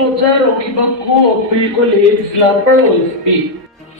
ବଜାୟ ରଖିବାକୁ ଅପିଲ କଲେ ଜିଲ୍ଲାପାଳ ଏସପି।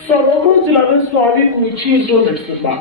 ସମଗ୍ର ଜିଲ୍ଲାରେ ସ୍ୱାଭାବିକ ହୋଇଛି ଇଣ୍ଟରନେଟ ସେବା।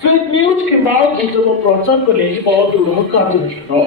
ଫେକ୍ ନ୍ୟୁଜ କିମ୍ବା ଗୁଜବ ପ୍ରଚାର କଲେ ହେବ ଦୃଢ଼ କାର୍ଯ୍ୟାନୁଷ୍ଠାନ।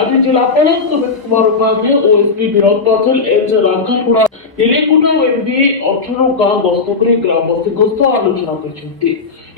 ଆଜି ଜିଲ୍ଲାପାଳ ସୁମିତ କୁମାର ଉପାଧ୍ୟାୟ ଓ ଏସପି ବିନୋଦ ପଟେଲ ଏଚ୍ ଲାଙ୍କାଗୁଡ଼ା ନିଲିକୁଟା ଓ MBA 18 ଗାଁ ଗସ୍ତ କରି ଗ୍ରାମବାସୀଙ୍କ ସହ ଆଲୋଚନା କରିଛନ୍ତି।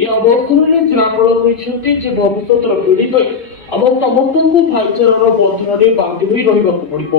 ଏହି ଅବସରରେ ଜିଲ୍ଲାପାଳ କହିଛନ୍ତି ଯେ ଭବିଷ୍ୟତର ପିଢ଼ି ପାଇଁ ଆମ ସମସ୍ତଙ୍କୁ ଭାଇଚାରାର ବନ୍ଧନରେ ବାନ୍ଧି ହୋଇ ରହିବାକୁ ପଡ଼ିବ।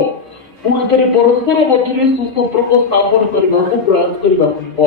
ପୁଣି ଥରେ ପରସ୍ପର ମଧ୍ୟରେ ସୁସମ୍ପର୍କ ସ୍ଥାପନ କରିବାକୁ ପ୍ରୟାସ କରିବାକୁ ହେବ।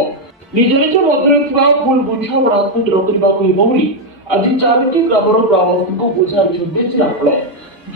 ନିଜ ନିଜ ମଧ୍ୟରେ ଥିବା ଭୁଲ ବୁଝାମଣାକୁ ଦୂର କରିବାକୁ ହେବ ବୋଲି ଆଜି 4ଟି ଗ୍ରାମର ଗ୍ରାମବାସୀଙ୍କୁ ବୁଝାଇଛନ୍ତି ଜିଲ୍ଲାପାଳ।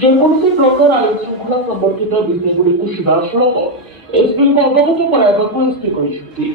ଯେକୌଣସି ପ୍ରକାର ଆଇନ ଶୃଙ୍ଖଳା ସମ୍ପର୍କିତ ବିଷୟଗୁଡ଼ିକୁ ସିଧାସଳଖ ଏସପିଙ୍କୁ ଅବଗତ କରାଇବାକୁ ଏସପି କହିଛନ୍ତି।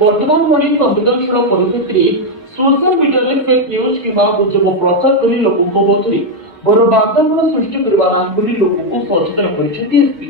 ବର୍ତ୍ତମାନ ଭଳି ସମ୍ବେଦନଶୀଳ ପରିସ୍ଥିତିରେ ସୋସିଆଲ ମିଡିଆରେ ଫେକ୍ ନ୍ୟୁଜ କିମ୍ବା ଗୁଜବ ପ୍ରଚାର କରି ଲୋକଙ୍କ ମଧ୍ୟରେ ବଡ଼ ବାତାବରଣ ସୃଷ୍ଟି କରିବା ନାହିଁ ବୋଲି ଲୋକଙ୍କୁ ସଚେତନ କରିଛନ୍ତି ଏସପି।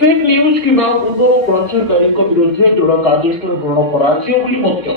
ଫେକ୍ ନ୍ୟୁଜ କିମ୍ବା ଗୁଜବ ପ୍ରଚାରକାରୀଙ୍କ ବିରୁଦ୍ଧରେ ଦୃଢ଼ କାର୍ଯ୍ୟାନୁଷ୍ଠାନ ଗ୍ରହଣ କରାଯିବ ବୋଲି ମଧ୍ୟ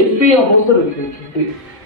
ଏସପି ଅବସରରେ କହିଛନ୍ତି।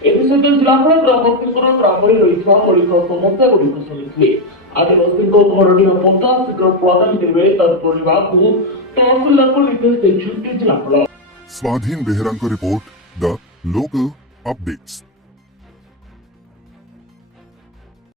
ଏଥିସହିତ ଜିଲ୍ଲାପାଳ ଗ୍ରାମବାସୀଙ୍କର ଗ୍ରାମରେ ରହିଥିବା ମୌଳିକ ସମସ୍ୟାଗୁଡ଼ିକୁ ଶୁଣିଥିଲେ। ଆଦିବାସୀଙ୍କ ଘରଟିର ପଟ୍ଟା ଶୀଘ୍ର ପ୍ରଦାନ ଦେବେ ତତ୍ପରିବାକୁ ତହସିଲଦାରଙ୍କୁ ନିର୍ଦ୍ଦେଶ ଦେଇଛନ୍ତି ଜିଲ୍ଲାପାଳ। स्वाधीन बेहरांको रिपोर्ट द लोकल अपडेट्स।